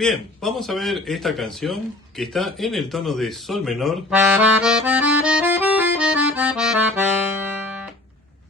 Bien, vamos a ver esta canción que está en el tono de sol menor.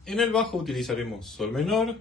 En el bajo utilizaremos sol menor,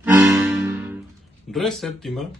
re séptima,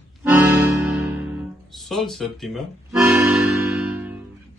sol séptima,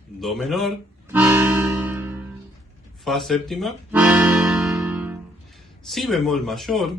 do menor, fa séptima, si bemol mayor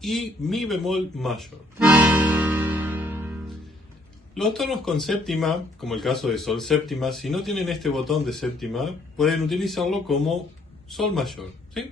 y mi bemol mayor. Los tonos con séptima, como el caso de sol séptima, si no tienen este botón de séptima, pueden utilizarlo como sol mayor, ¿sí?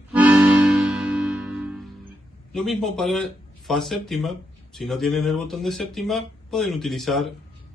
Lo mismo para fa séptima, si no tienen el botón de séptima, pueden utilizar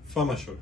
fa mayor.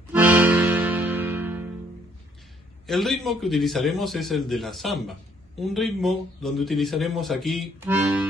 El ritmo que utilizaremos es el de la samba, un ritmo donde utilizaremos aquí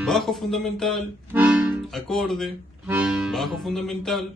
bajo fundamental, acorde, bajo fundamental,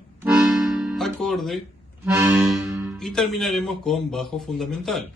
acorde y terminaremos con bajo fundamental.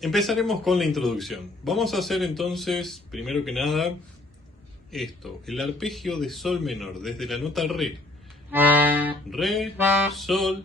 Empezaremos con la introducción. Vamos a hacer entonces, primero que nada, esto, el arpegio de sol menor, desde la nota re. Re, sol,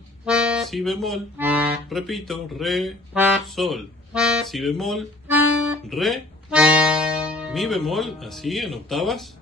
si bemol, repito, re, sol, si bemol, re, mi bemol, así en octavas,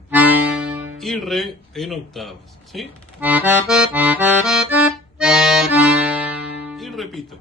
y re en octavas, ¿sí? Y repito.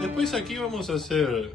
Después aquí vamos a hacer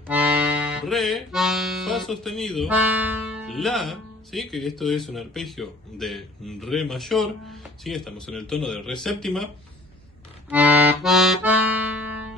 re, fa sostenido, la, ¿sí? Que esto es un arpegio de re mayor, ¿sí? Estamos en el tono de re séptima.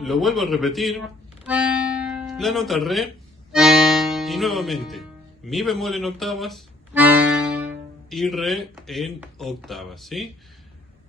Lo vuelvo a repetir. La nota re y nuevamente mi bemol en octavas y re en octavas, ¿sí?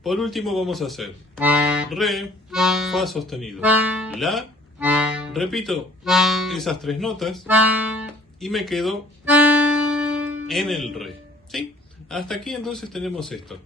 Por último vamos a hacer re, fa sostenido, la, repito esas tres notas y me quedo en el re, ¿sí? Hasta aquí entonces tenemos esto.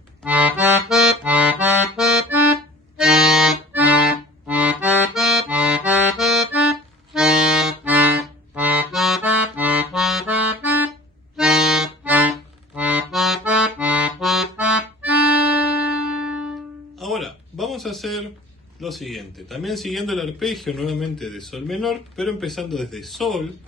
Ahora, vamos a hacer lo siguiente, también siguiendo el arpegio nuevamente de sol menor, pero empezando desde sol,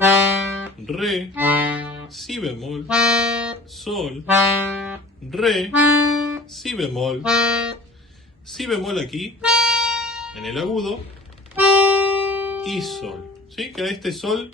re, si bemol, sol, re, si bemol aquí, en el agudo, y sol, ¿sí? Que a este sol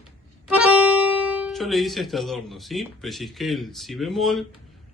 yo le hice este adorno, ¿sí? Pellizqué el si bemol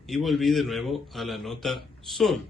y volví de nuevo a la nota sol.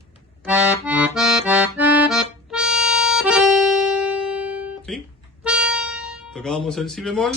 ¿sí? Tocábamos el si bemol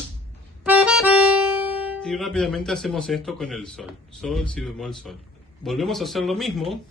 y rápidamente hacemos esto con el sol. Sol, si bemol, sol. Volvemos a hacer lo mismo.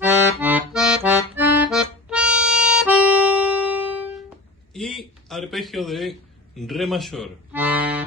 Y arpegio de re mayor.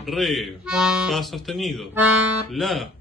Re, fa sostenido. La,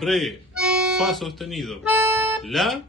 re, fa sostenido. La.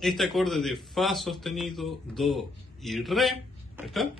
Este acorde de fa sostenido, do y re. ¿Está?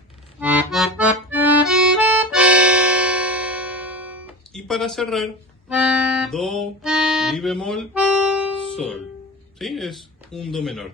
Y para cerrar, do, mi bemol, sol. ¿Sí? Es un do menor.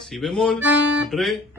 Si bemol, re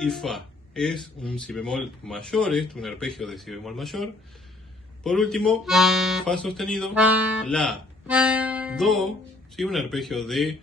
y fa. Es un si bemol mayor, un arpegio de si bemol mayor. Por último, fa sostenido, la, do, ¿sí? Un arpegio de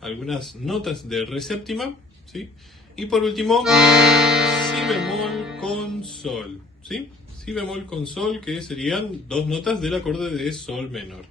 algunas notas de re séptima, ¿sí? Y por último, si bemol con sol, ¿sí? Si bemol con sol, que serían dos notas del acorde de sol menor.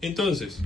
Entonces,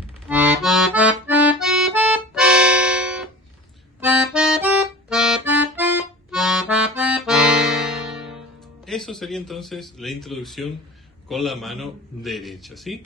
eso sería entonces la introducción con la mano derecha, ¿sí?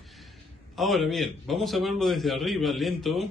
Ahora bien, vamos a verlo desde arriba, lento.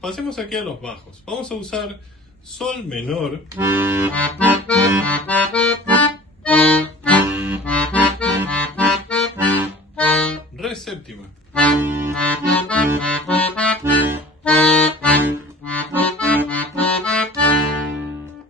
Pasemos aquí a los bajos. Vamos a usar sol menor, re séptima,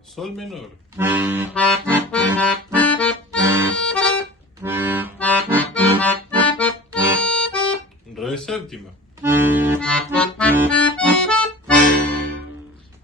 sol menor, re séptima.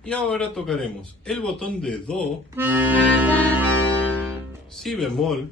Y ahora tocaremos el botón de do, si bemol,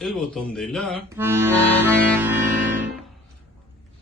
el botón de la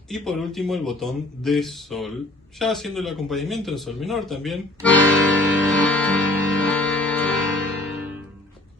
y por último el botón de sol, ya haciendo el acompañamiento en sol menor también.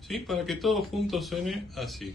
¿Sí? Para que todo junto suene así.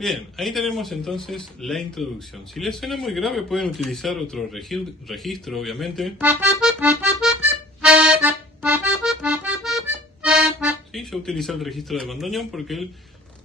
Bien, ahí tenemos entonces la introducción. Si les suena muy grave pueden utilizar otro registro, obviamente. Sí, yo utilicé el registro de bandoneón porque el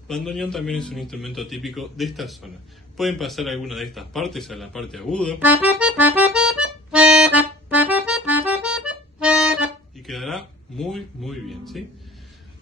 bandoneón también es un instrumento típico de esta zona. Pueden pasar alguna de estas partes a la parte aguda. Y quedará muy bien, ¿sí?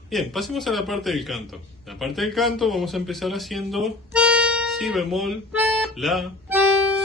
Bien, pasemos a la parte del canto. La parte del canto vamos a empezar haciendo si bemol, la,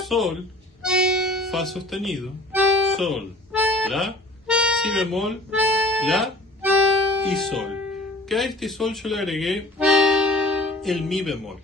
sol, fa sostenido, sol, la, si bemol, la y sol. Que a este sol yo le agregué el mi bemol.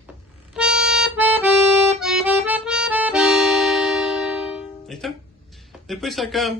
Ahí está. Después acá,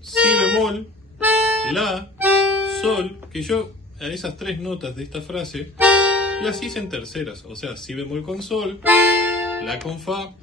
si bemol, la, sol, que yo a esas tres notas de esta frase las hice en terceras, o sea, si bemol con sol, la con fa,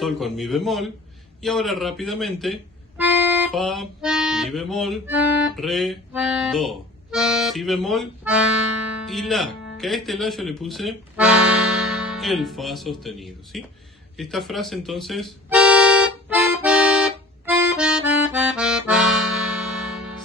sol con mi bemol, y ahora rápidamente fa, mi bemol, re, do, si bemol y la, que a este la yo le puse el fa sostenido, ¿sí? Esta frase entonces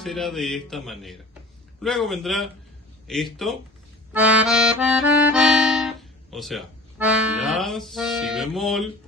será de esta manera. Luego vendrá esto, o sea, la, si bemol,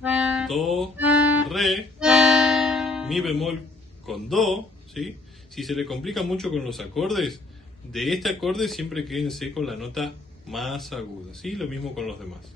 do, re, mi bemol con do, ¿sí? Si se le complica mucho con los acordes, de este acorde siempre quédense con la nota más aguda, ¿sí? Lo mismo con los demás.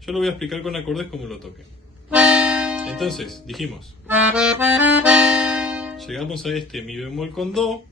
Yo lo voy a explicar con acordes como lo toqué. Entonces, dijimos, llegamos a este mi bemol con do,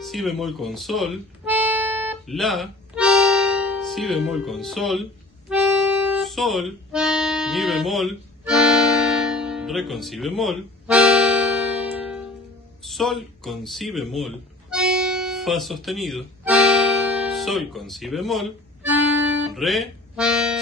si bemol con sol, la, si bemol con sol, sol, mi bemol, re con si bemol, sol con si bemol, fa sostenido, sol con si bemol, re,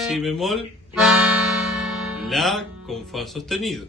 si bemol, la con fa sostenido.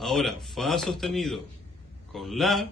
Ahora fa sostenido con la,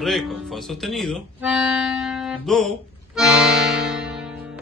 re con fa sostenido, do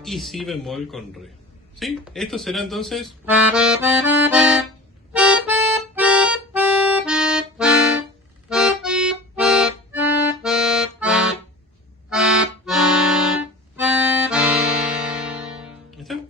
y si bemol con re. ¿Sí? Esto será entonces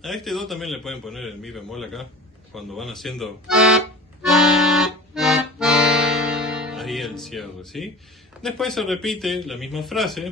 a este do también le pueden poner el mi bemol acá cuando van haciendo ahí el cierre, ¿sí? Después se repite la misma frase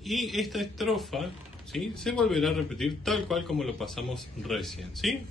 y esta estrofa, ¿sí? Se volverá a repetir tal cual como lo pasamos recién, ¿sí?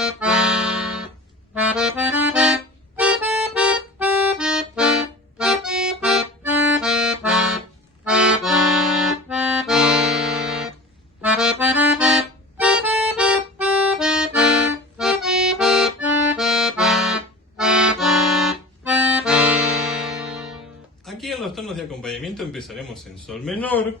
Aquí en los tonos de acompañamiento empezaremos en sol menor,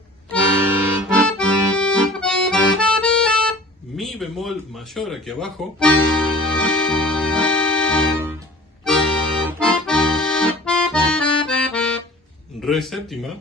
mi bemol mayor aquí abajo, re séptima,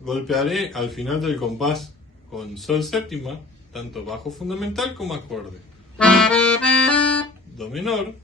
golpearé al final del compás con sol séptima, tanto bajo fundamental como acorde, do menor,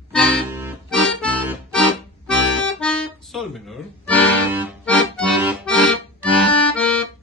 sol menor,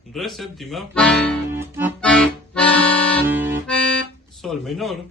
re séptima, sol menor,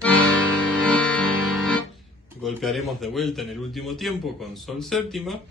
golpearemos de vuelta en el último tiempo con sol séptima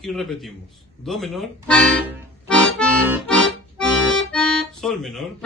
y repetimos do menor, sol menor,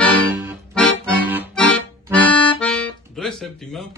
re séptima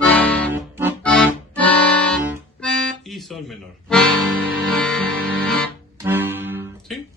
y sol menor. ¿Sí?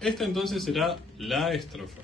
Esta entonces será la estrofa.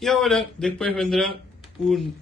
Y ahora, después vendrá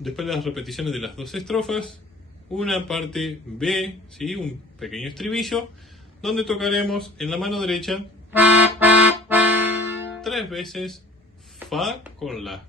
después de las repeticiones de las dos estrofas, una parte B, ¿sí? Un pequeño estribillo, donde tocaremos en la mano derecha 3 veces fa con la,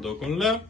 do con la,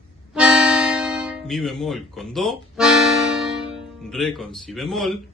mi bemol con do, re con si bemol,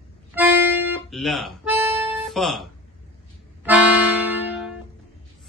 la, fa,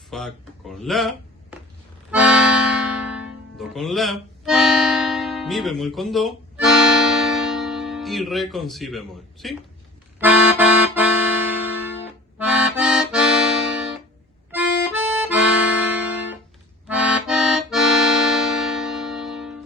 fa con la, do con la, mi bemol con do y re con si bemol, ¿sí?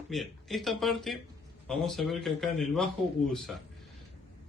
Bien, esta parte vamos a ver que acá en el bajo usa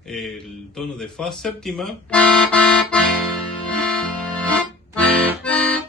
el tono de fa séptima,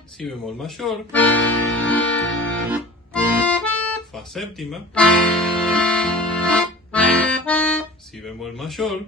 si bemol mayor, fa séptima, si bemol mayor,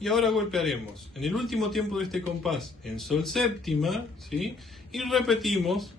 y ahora golpearemos en el último tiempo de este compás en sol séptima, ¿sí? Y repetimos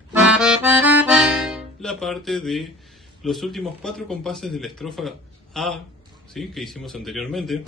la parte de los últimos 4 compases de la estrofa A, ¿sí? Que hicimos anteriormente.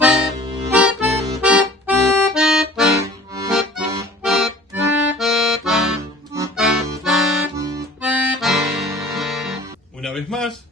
Una vez más.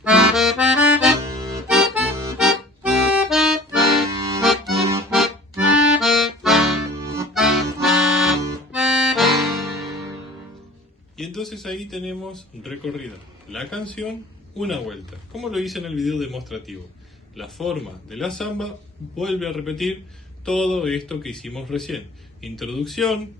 Y entonces ahí tenemos recorrida la canción una vuelta, como lo hice en el video demostrativo. La forma de la samba vuelve a repetir todo esto que hicimos recién. Introducción,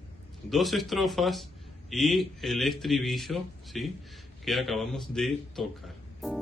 2 estrofas y el estribillo, ¿sí?, que acabamos de tocar.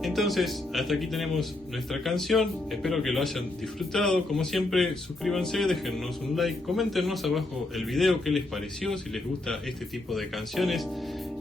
Entonces, hasta aquí tenemos nuestra canción. Espero que lo hayan disfrutado. Como siempre, suscríbanse, déjennos un like, coméntenos abajo el video qué les pareció, si les gusta este tipo de canciones.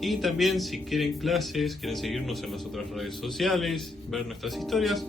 Y también si quieren clases, quieren seguirnos en las otras redes sociales, ver nuestras historias,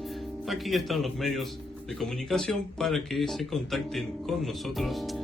aquí están los medios de comunicación para que se contacten con nosotros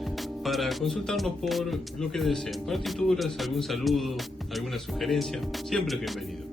para consultarnos por lo que deseen. Partituras, algún saludo, alguna sugerencia, siempre es bienvenido.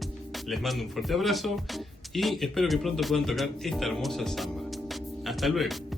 Les mando un fuerte abrazo y espero que pronto puedan tocar esta hermosa samba. Hasta luego.